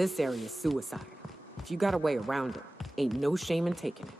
this area is suicide. If you got a way around it, ain't no shame in taking it.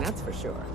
That's for sure.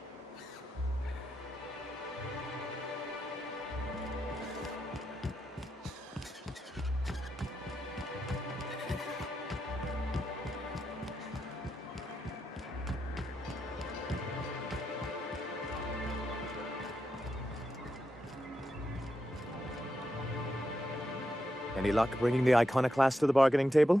Any luck bringing the iconoclast to the bargaining table?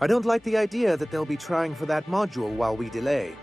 I don't like the idea that they'll be trying for that module while we delay.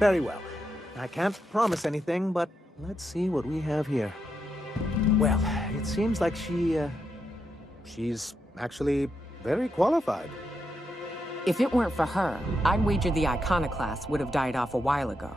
Very well. I can't promise anything, but let's see what we have here. Well, it seems like she's actually very qualified. If it weren't for her, I'd wager the iconoclast would have died off a while ago.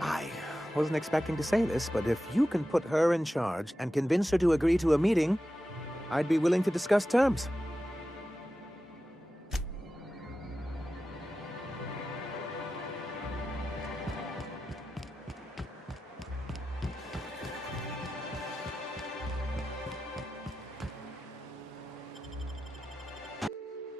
I wasn't expecting to say this, but if you can put her in charge and convince her to agree to a meeting, I'd be willing to discuss terms.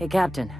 Hey, Captain.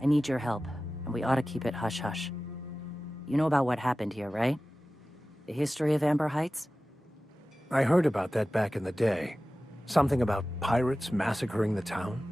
I need your help, and we ought to keep it hush-hush. You know about what happened here, right? The history of Amber Heights? I heard about that back in the day. Something about pirates massacring the town?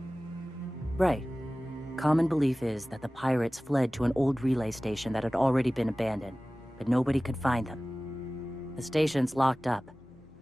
Right. Common belief is that the pirates fled to an old relay station that had already been abandoned, but nobody could find them. The station's locked up,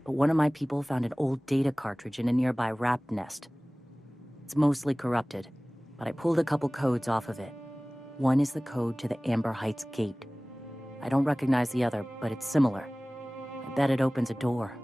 but one of my people found an old data cartridge in a nearby rat nest. It's mostly corrupted, but I pulled a couple codes off of it. One is the code to the Amber Heights gate. I don't recognize the other, but it's similar. I bet it opens a door.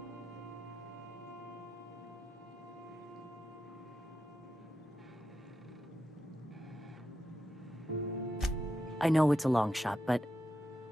I know it's a long shot, but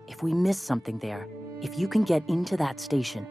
if we miss something there, if you can get into that station,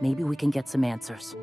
maybe we can get some answers.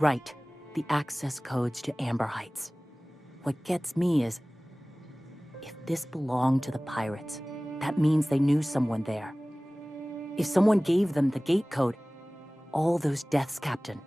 Right. The access codes to Amber Heights. What gets me is, if this belonged to the pirates, that means they knew someone there. If someone gave them the gate code, all those deaths, Captain,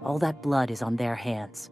all that blood is on their hands.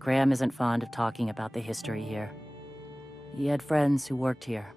Graham isn't fond of talking about the history here. He had friends who worked here.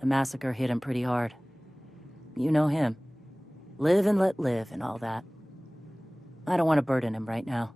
The massacre hit him pretty hard. You know him. Live and let live and all that. I don't want to burden him right now,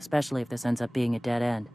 especially if this ends up being a dead end.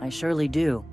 I surely do.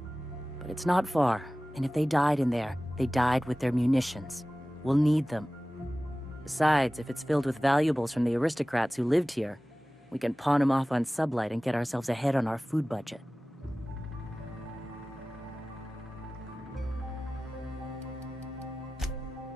But it's not far, and if they died in there, they died with their munitions. We'll need them. Besides, if it's filled with valuables from the aristocrats who lived here, we can pawn them off on Sublight and get ourselves ahead on our food budget.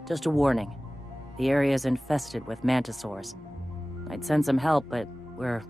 Just a warning. The area is infested with mantisaurs. I'd send some help, but we're,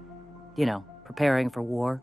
preparing for war.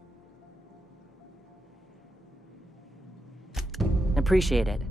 Appreciate it.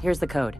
Here's the code.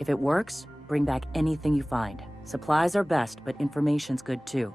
If it works, bring back anything you find. Supplies are best, but information's good too.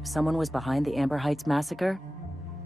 If someone was behind the Amber Heights massacre,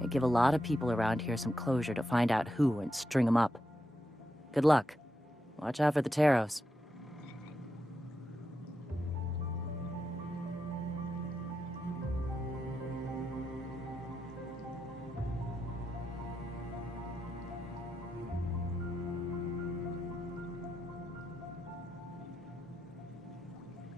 it'd give a lot of people around here some closure to find out who and string them up. Good luck. Watch out for the Taros.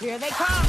Here they come!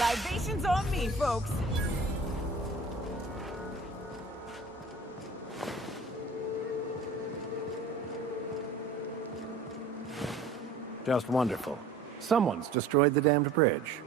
Libations on me, folks! Just wonderful. Someone's destroyed the damned bridge.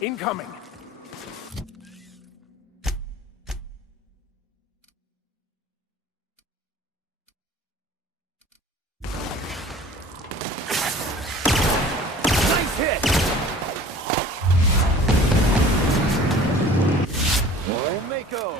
Incoming! Nice hit! Mako!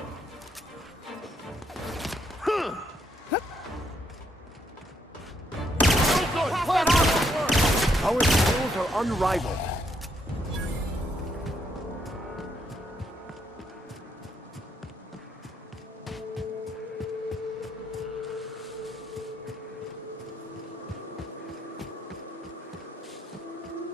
Our skills are unrivaled.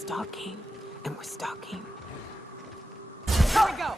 stalking, and we're stalking. Here we go!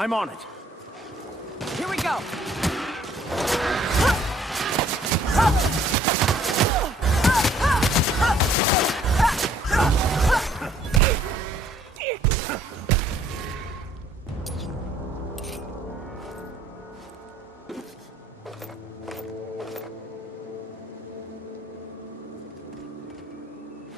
I'm on it. Here we go!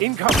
Incoming!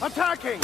Attacking!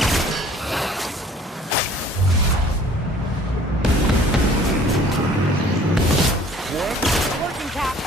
Working, Cap.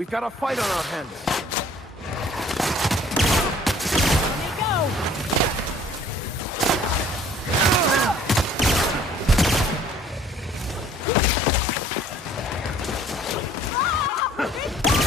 We've got a fight on our hands.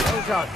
Well done.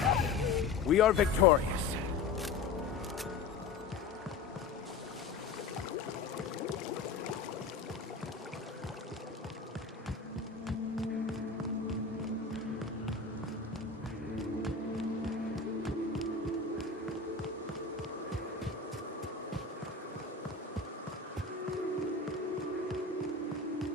We are victorious.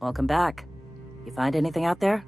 Welcome back. You find anything out there?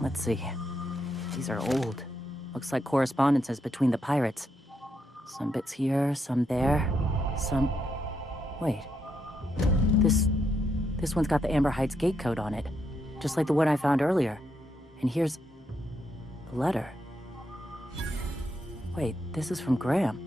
Let's see. These are old. Looks like correspondences between the pirates. Some bits here, some there, some... Wait. This one's got the Amber Heights gate code on it. Just like the one I found earlier. And here's... a letter. Wait, this is from Graham.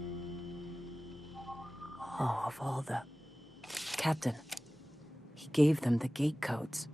Oh, of all the... Captain. He gave them the gate codes.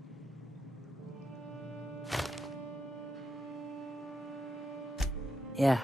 Yeah.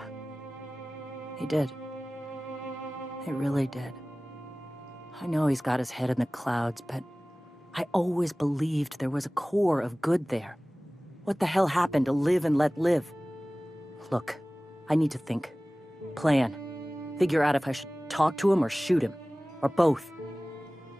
He did. He really did. I know he's got his head in the clouds, but I always believed there was a core of good there. What the hell happened to live and let live? Look, I need to think. Plan. Figure out if I should talk to him or shoot him. Or both.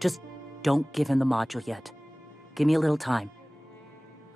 Just don't give him the module yet. Give me a little time.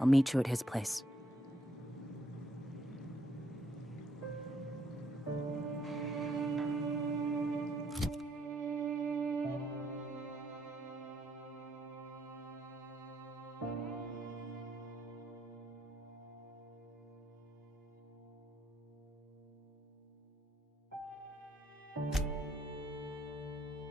I'll meet you at his place.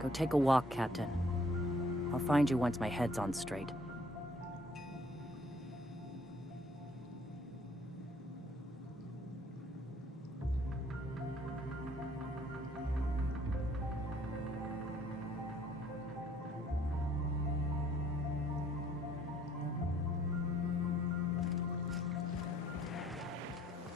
Go take a walk, Captain. I'll find you once my head's on straight.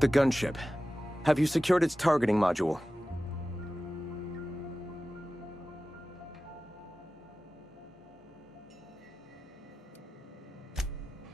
The gunship. Have you secured its targeting module?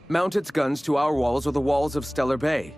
Mount its guns to our walls or the walls of Stellar Bay.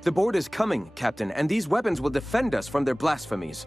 The board is coming, Captain, and these weapons will defend us from their blasphemies.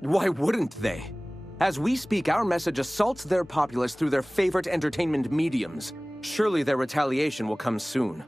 Why wouldn't they? As we speak, our message assaults their populace through their favorite entertainment mediums. Surely their retaliation will come soon.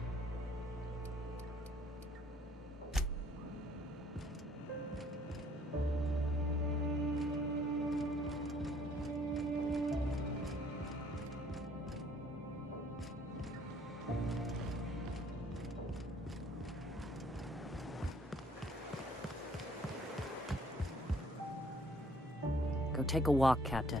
Go take a walk, Captain.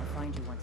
I'll find you once.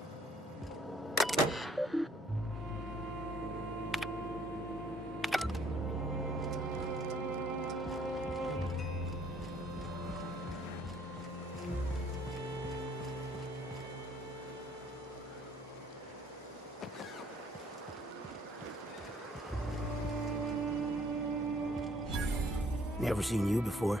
Never seen you before.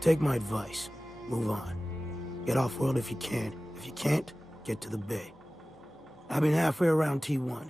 Take my advice. Move on. Get off-world if you can. If you can't, get to the bay. I've been halfway around T1.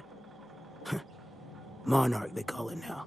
Monarch, they call it now.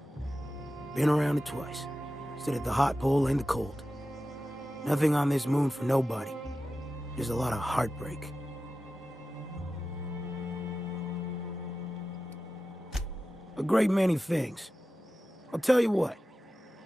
Been around it twice. Stood at the hot pole and the cold. Nothing on this moon for nobody. Just a lot of heartbreak. A great many things. I'll tell you what.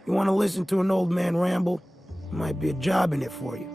You want to listen to an old man ramble? There might be a job in it for you.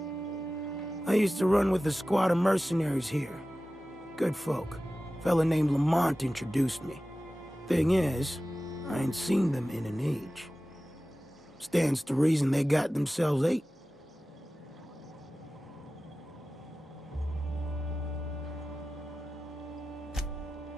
I used to run with a squad of mercenaries here. Good folk. A fella named Lamont introduced me. Thing is, I ain't seen them in an age. Stands to reason they got themselves ate.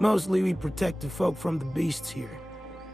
Mostly we protect the folk from the beasts here.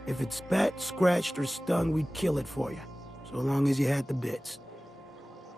If it spat, scratched, or stung, we'd kill it for you. So long as you had the bits.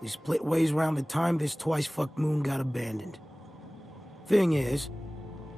We split ways around the time this twice-fucked moon got abandoned. Thing is,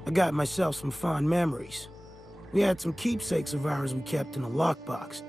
I got myself some fond memories. We had some keepsakes of ours we kept in a lockbox,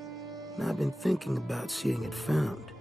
and I've been thinking about seeing it found.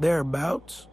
Thereabouts.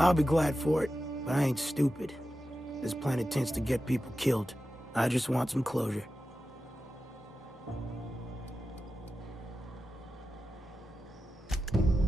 I'll be glad for it, but I ain't stupid. This planet tends to get people killed. I just want some closure.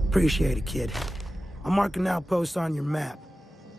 Appreciate it, kid. I'm marking an outpost on your map.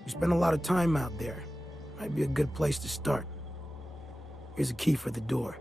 You spend a lot of time out there. Might be a good place to start. Here's a key for the door.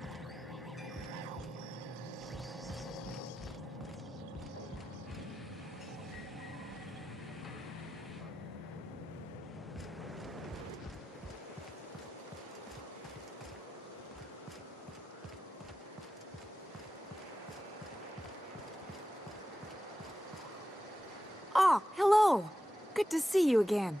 Oh, hello. Good to see you again.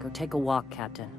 Go take a walk, Captain.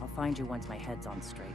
I'll find you once my head's on straight.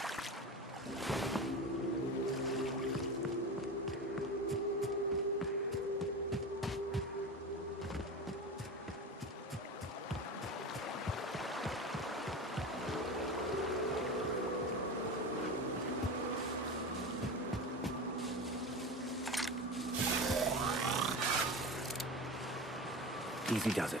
easy does it.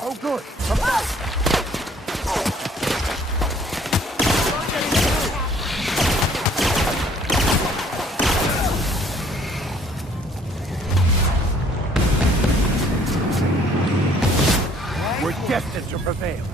Oh, good. Come back. We're destined to prevail.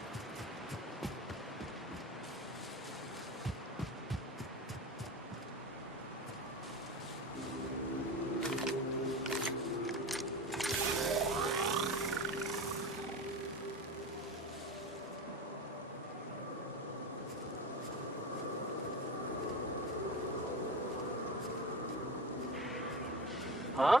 Huh?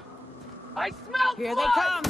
I smell Here blood! they come!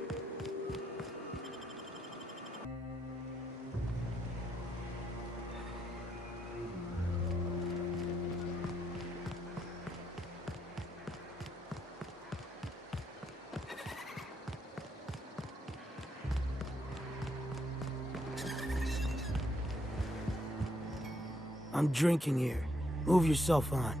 I'm drinking here. Move yourself on.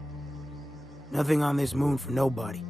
Nothing on this moon for nobody.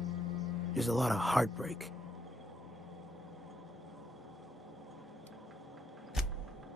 There's a lot of heartbreak.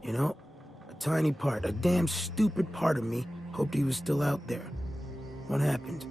You know, a tiny part, a damn stupid part of me hoped he was still out there. What happened?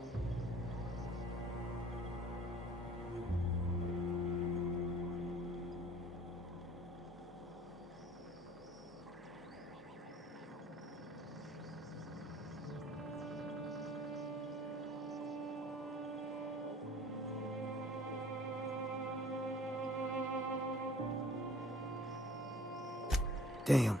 Damn.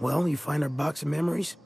Well, you find our box of memories?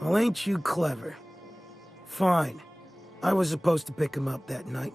Well, ain't you clever? Fine. I was supposed to pick him up that night.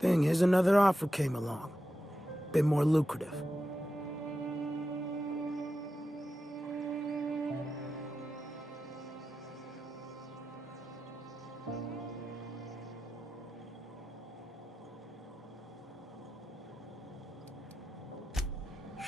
Thing is, another offer came along. Bit more lucrative.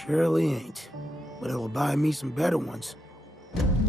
Surely ain't. But it'll buy me some better ones.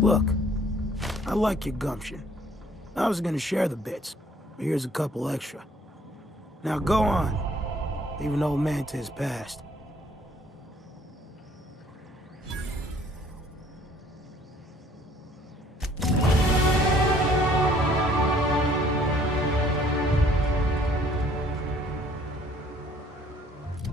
Look, I like your gumption. I was gonna share the bits, but here's a couple extra. Now go on. Leave an old man to his past.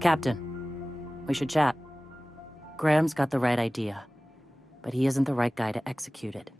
Captain, we should chat. Graham's got the right idea, but he isn't the right guy to execute it.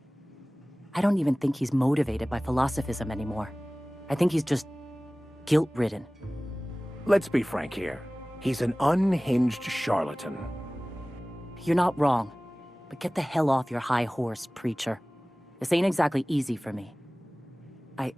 I don't even think he's motivated by philosophism anymore. I think he's just guilt-ridden. Let's be frank here. He's an unhinged charlatan. You're not wrong, but get the hell off your high horse, preacher. This ain't exactly easy for me. I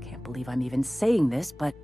can't believe I'm even saying this, but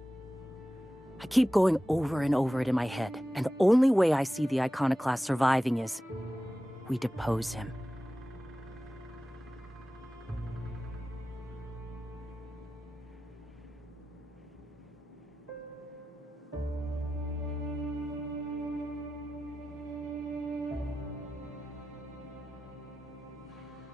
I keep going over and over it in my head, and the only way I see the iconoclast surviving is we depose him.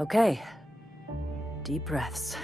Okay. Deep breaths.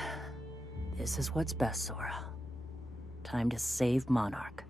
This is what's best, Sora. Time to save Monarch.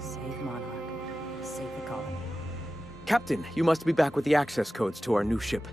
Save Monarch. Save the colony. Captain, you must be back with the access codes to our new ship.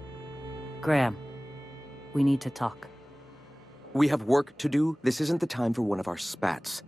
Graham, we need to talk. We have work to do. This isn't the time for one of our spats.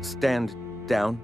Stand down.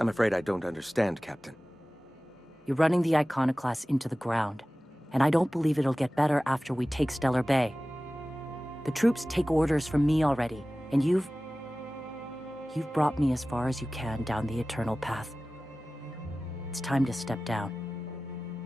I'm afraid I don't understand, Captain. You're running the iconoclast into the ground, and I don't believe it'll get better after we take Stellar Bay. The troops take orders from me already, and you've brought me as far as you can down the eternal path. It's time to step down.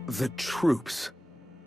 The troops.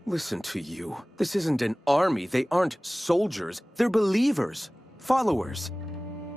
Listen to you. This isn't an army. They aren't soldiers. They're believers. Followers.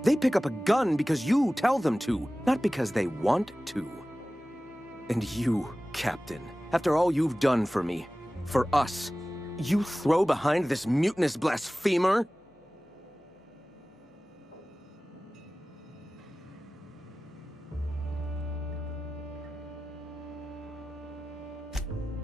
They pick up a gun because you tell them to, not because they want to. And you, Captain, after all you've done for me, for us, you throw behind this mutinous blasphemer?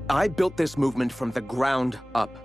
I built this movement from the ground up.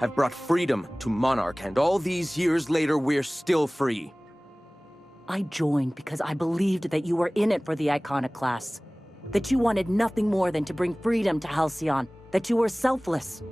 I've brought freedom to Monarch, and all these years later, we're still free. I joined because I believed that you were in it for the Iconoclasts. That you wanted nothing more than to bring freedom to Halcyon. That you were selfless.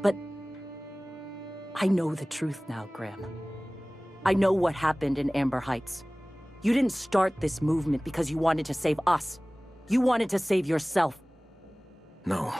But I know the truth now, Graham. I know what happened in Amber Heights. You didn't start this movement because you wanted to save us. You wanted to save yourself. No.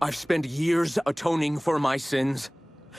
I've spent years atoning for my sins.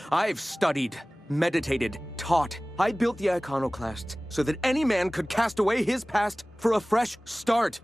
I've studied, meditated, taught. I built the Iconoclasts so that any man could cast away his past for a fresh start.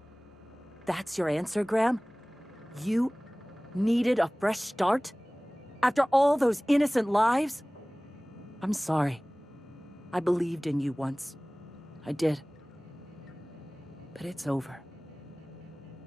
That's your answer, Graham? You needed a fresh start? After all those innocent lives? I'm sorry. I believed in you once. I did. But it's over.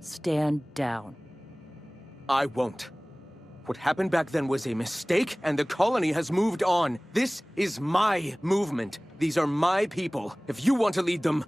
Stand down. I won't. What happened back then was a mistake, and the colony has moved on. This is my movement. These are my people. If you want to lead them,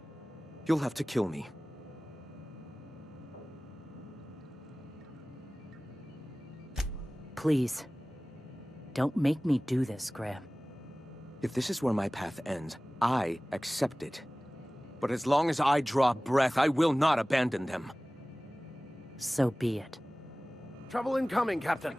you'll have to kill me. Please. Don't make me do this, Graham. If this is where my path ends, I accept it. But as long as I draw breath, I will not abandon them. So be it. Trouble incoming, Captain.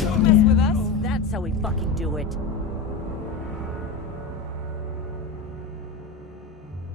Don't mess with us. That's how we fucking do it.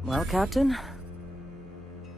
Well, Captain,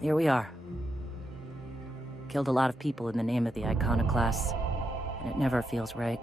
here we are. Killed a lot of people in the name of the Iconoclasts, and it never feels right.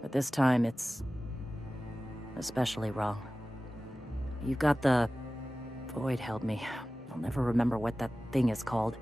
But this time, it's especially wrong. You've got the... Void held me. I'll never remember what that thing is called.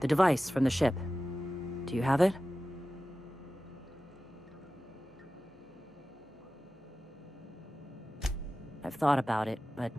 The device from the ship. Do you have it? I've thought about it, but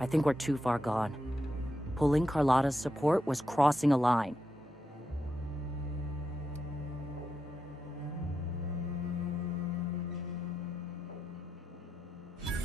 I think we're too far gone. Pulling Carlotta's support was crossing a line.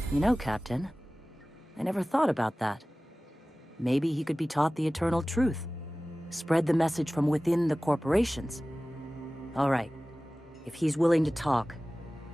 You know, Captain, I never thought about that. Maybe he could be taught the eternal truth. Spread the message from within the corporations. All right. If he's willing to talk,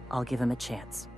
I'll give him a chance.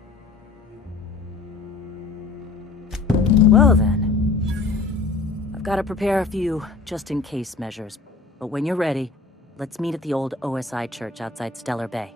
Well then. I've got to prepare a few just-in-case measures. But when you're ready, let's meet at the old OSI church outside Stellar Bay.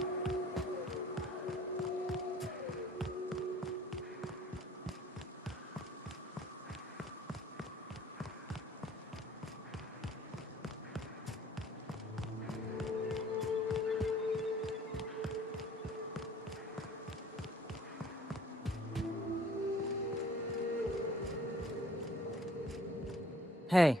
Hey,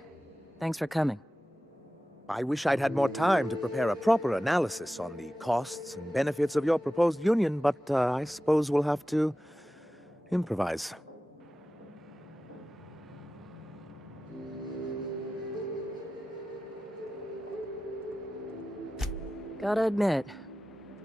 thanks for coming. I wish I'd had more time to prepare a proper analysis on the costs and benefits of your proposed union, but I suppose we'll have to improvise. Gotta admit,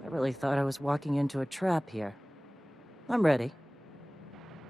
I really thought I was walking into a trap here. I'm ready.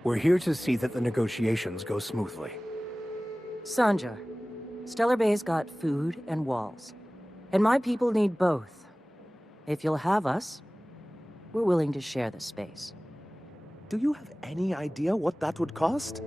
We're here to see that the negotiations go smoothly. Sanjar, Stellar Bay's got food and walls. And my people need both. If you'll have us, we're willing to share the space. Do you have any idea what that would cost?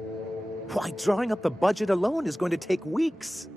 Why, drawing up the budget alone is going to take weeks.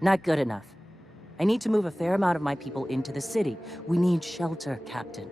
Not good enough. I need to move a fair amount of my people into the city. We need shelter, Captain.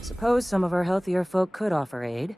Suppose some of our healthier folk could offer aid.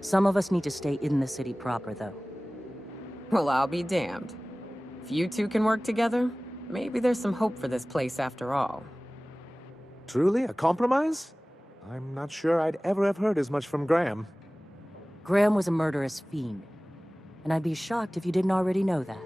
Some of us need to stay in the city proper, though. Well, I'll be damned. If you two can work together, maybe there's some hope for this place after all. Truly, a compromise? I'm not sure I'd ever have heard as much from Graham. Graham was a murderous fiend, and I'd be shocked if you didn't already know that.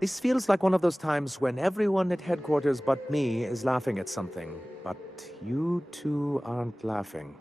This feels like one of those times when everyone at headquarters but me is laughing at something, but you two aren't laughing.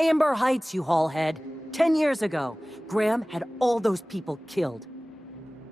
Amber Heights, you haulhead. 10 years ago, Graham had all those people killed.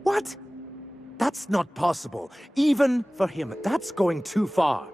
What? That's not possible. Even for him, that's going too far.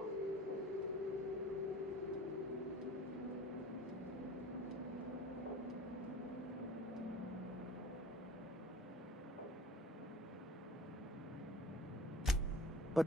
But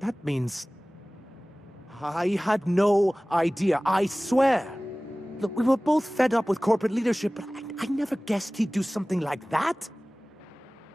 that means... I had no idea, I swear. Look, we were both fed up with corporate leadership, but I never guessed he'd do something like that.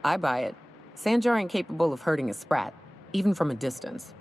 I buy it. Sanjar ain't capable of hurting a sprat, even from a distance.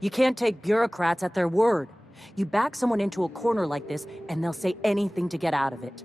You can't take bureaucrats at their word. You back someone into a corner like this, and they'll say anything to get out of it.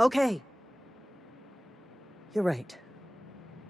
Okay. You're right.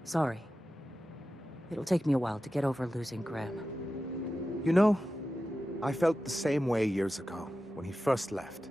Sorry. It'll take me a while to get over losing Graham. You know, I felt the same way years ago, when he first left.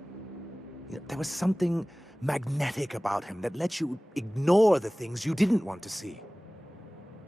You know, there was something magnetic about him that let you ignore the things you didn't want to see.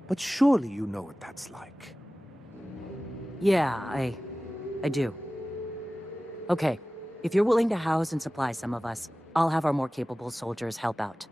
But surely you know what that's like. Yeah, I do. Okay, if you're willing to house and supply some of us, I'll have our more capable soldiers help out.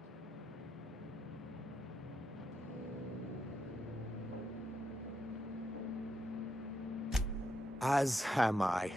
As am I.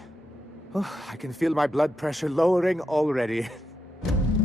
Oh, I can feel my blood pressure lowering already.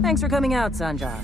Thanks for coming out, Sanjar.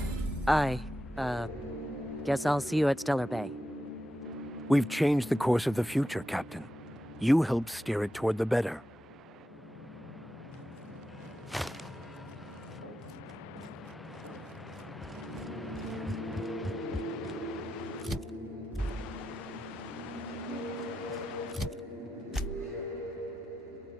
Guess I'll see you at Stellar Bay. We've changed the course of the future, Captain. You helped steer it toward the better.